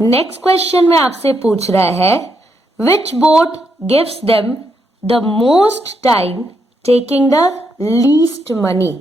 Next question में आपसे पूछ रहा है which boat gives them the most time taking the least money.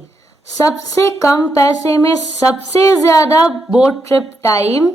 सबसे कम पैसे में सबसे ज्यादा बोट ट्रिप टाइम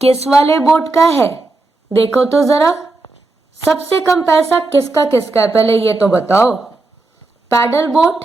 किस वाले बोट का है? देखो तो जरा, सबसे कम पैसा किसका किसका है पहले ये तो बताओ। पैडल बोट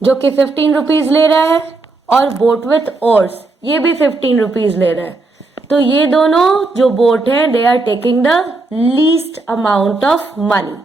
जो कि 15 रुपीज ले रहा है और बोट विथ ओर्स ये भी 15 रुपीज ले रहा है। तो ये दोनों जो बोट हैं they are taking the least amount of money.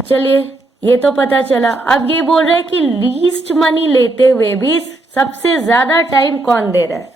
चलिए ये तो पता चला। अब ये बोल रहा है कि लीस्ट मनी लेते हुए भी सबसे ज्यादा टाइम कौन दे रहा है।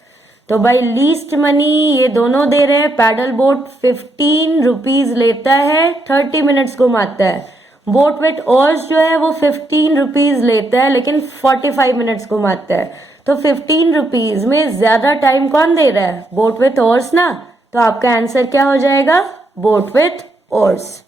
तो भाई लीस्ट मनी ये दोनों दे रहे हैं। पैडल बोट 15 रुपीज लेता है, 30 मिनट्स घुमाता है। बोट विथ ओर्स जो है वो 15 रुपीज लेता है लेकिन 45 मिनट्स घुमाता है। तो 15 रुपीज में ज्यादा टाइम कौन दे रहा है? बोट विथ ओर्स ना। तो आपका आंसर क्या हो जाएगा? Boat with ores.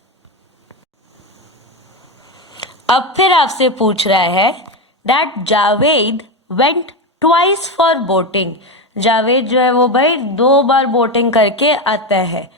अब फिर आपसे पूछ रहा है that Javed went twice for boating. Javed जो है वो भाई 2 बार बोटिंग करके आता है।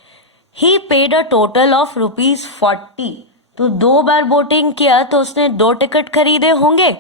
ही पेड अ टोटल ऑफ ₹40। तो 2 बार बोटिंग किया तो उसने 2 टिकट खरीदे होंगे।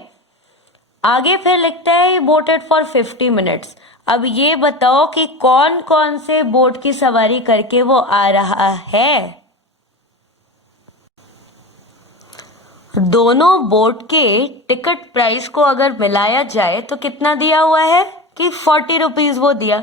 आगे फिर लिखता है ही बोटेड फॉर 50 मिनट्स। अब ये बताओ कि कौन कौन से बोट की सवारी करके वो आ रहा है। दोनों बोट के टिकट प्राइस को अगर मिलाया जाए तो कितना दिया हुआ है कि 40 रुपीज वो दिया।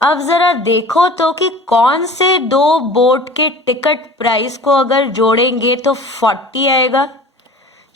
अब जरा देखो तो कि कौन से 2 बोट के टिकट प्राइस को अगर जोड़ेंगे तो 40 आएगा।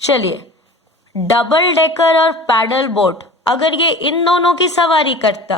चलिए, डबल डेकर और पैडल बोट अगर ये इन दोनों की सवारी करता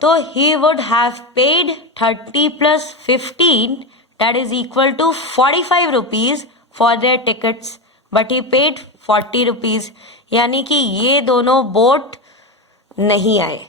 तो he would have paid 30 + 15 that is equal to 45 rupees for their tickets, but he paid 40 rupees. यानी कि ये दोनों बोट नहीं आए।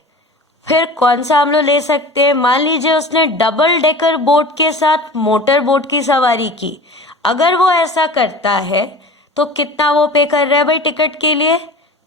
फिर कौन सा हम लोग ले सकते हैं? मान लीजिए उसने डबल डेकर बोट के साथ मोटर बोट की सवारी की। अगर वो ऐसा करता है तो कितना वो पे कर रहा है भाई टिकट के लिए?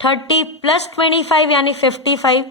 30 + 25 यानी 55।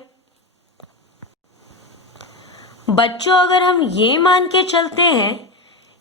बच्चों अगर हम ये मान के चलते हैं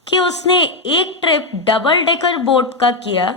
कि उसने एक ट्रिप डबल डेकर बोट का किया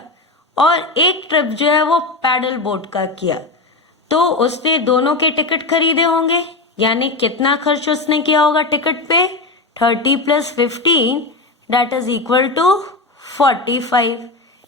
और एक ट्रिप जो है वो पैडल बोट का किया तो उसने दोनों के टिकट खरीदे होंगे। यानी कितना खर्च उसने किया होगा टिकट पे? 30 + 15 दैट इज इक्वल टू 45।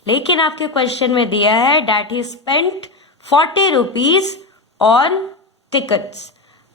लेकिन आपके क्वेश्चन में दिया है that he spent 40 rupees on tickets.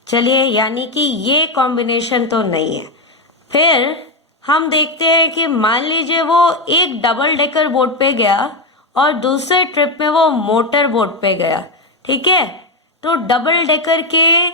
चलिए, यानी कि ये कॉम्बिनेशन तो नहीं है। फिर हम देखते हैं कि मान लीजिए वो एक डबल डेकर बोट पे गया और दूसरे ट्रिप में वो मोटर बोट पे गया। ठीक है, तो डबल डेकर के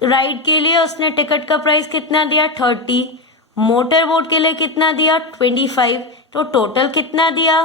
राइड के लिए उसने टिकट का प्राइस कितना दिया? 30। मोटर बोट के लिए कितना दिया? 25। तो टोटल कितना दिया?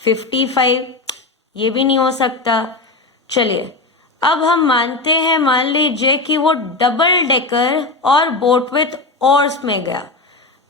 55। ये भी नहीं हो सकता। चलिए, अब हम मानते हैं, मान लीजिए कि वो डबल डेकर और बोट विथ ओर्स में गया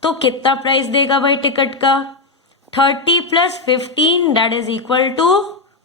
तो कितना प्राइस देगा भाई टिकट का? 30 + 15 दैट इज इक्वल टू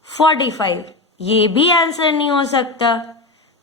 45। ये भी आंसर नहीं हो सकता।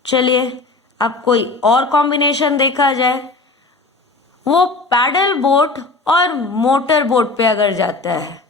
चलिए, अब कोई और कॉम्बिनेशन देखा जाए। वो पैडल बोट और मोटर बोट पे अगर जाता है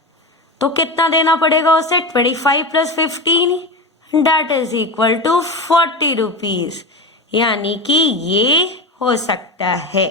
तो कितना देना पड़ेगा उसे? 25 + 15 that is equal to 40 rupees. यानी कि ये हो सकता है।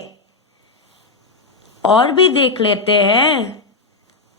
और भी देख लेते हैं।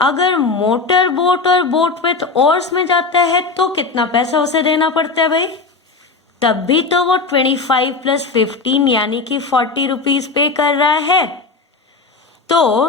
अगर मोटर बोट और बोट विथ ओर्स में जाता है तो कितना पैसा उसे देना पड़ता है भाई? तब भी तो वो 25 + 15 यानी कि 40 रुपीज पे कर रहा है। तो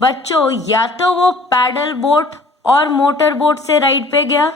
बच्चों या तो वो पैडल बोट और मोटर बोट से राइड पे गया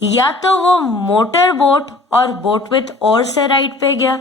या तो वो मोटर बोट और बोट विथ ओर्स से राइड पे गया,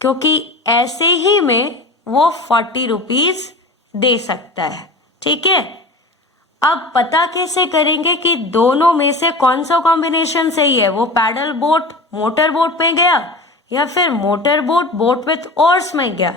क्योंकि ऐसे ही में वो 40 रुपीज दे सकता है। ठीक है, अब पता कैसे करेंगे कि दोनों में से कौन सा कॉम्बिनेशन सही है? वो पैडल बोट मोटर बोट में गया या फिर motor boat boat with ores में गया?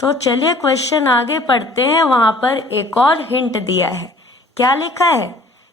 तो चलिए क्वेश्चन आगे पढ़ते हैं। वहां पर एक और हिंट दिया है। क्या लिखा है?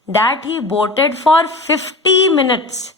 That he boated for 50 minutes.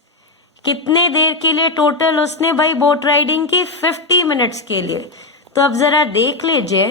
कितने देर के लिए टोटल उसने भाई बोट राइडिंग की? 50 मिनट्स के लिए। तो अब जरा देख लीजिए,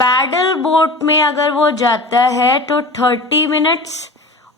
पैडल बोट में अगर वो जाता है तो 30 मिनट्स,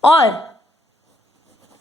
और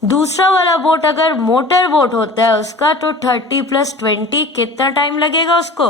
दूसरा वाला बोट अगर मोटर बोट होता है उसका तो 30 + 20 कितना टाइम लगेगा उसको?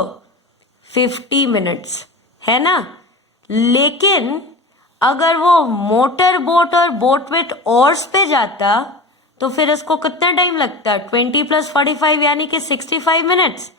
50 मिनट्स, है ना। लेकिन अगर वो मोटर बोट और बोट विथ ओर्स पे जाता तो फिर इसको कितना टाइम लगता? 20 + 45 यानी कि 65 मिनट्स।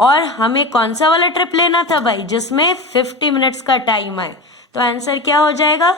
और हमें कौन सा वाला ट्रिप लेना था भाई, जिसमें 50 मिनट्स का टाइम आए। तो आंसर क्या हो जाएगा?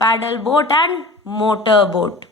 Paddle boat and motor boat.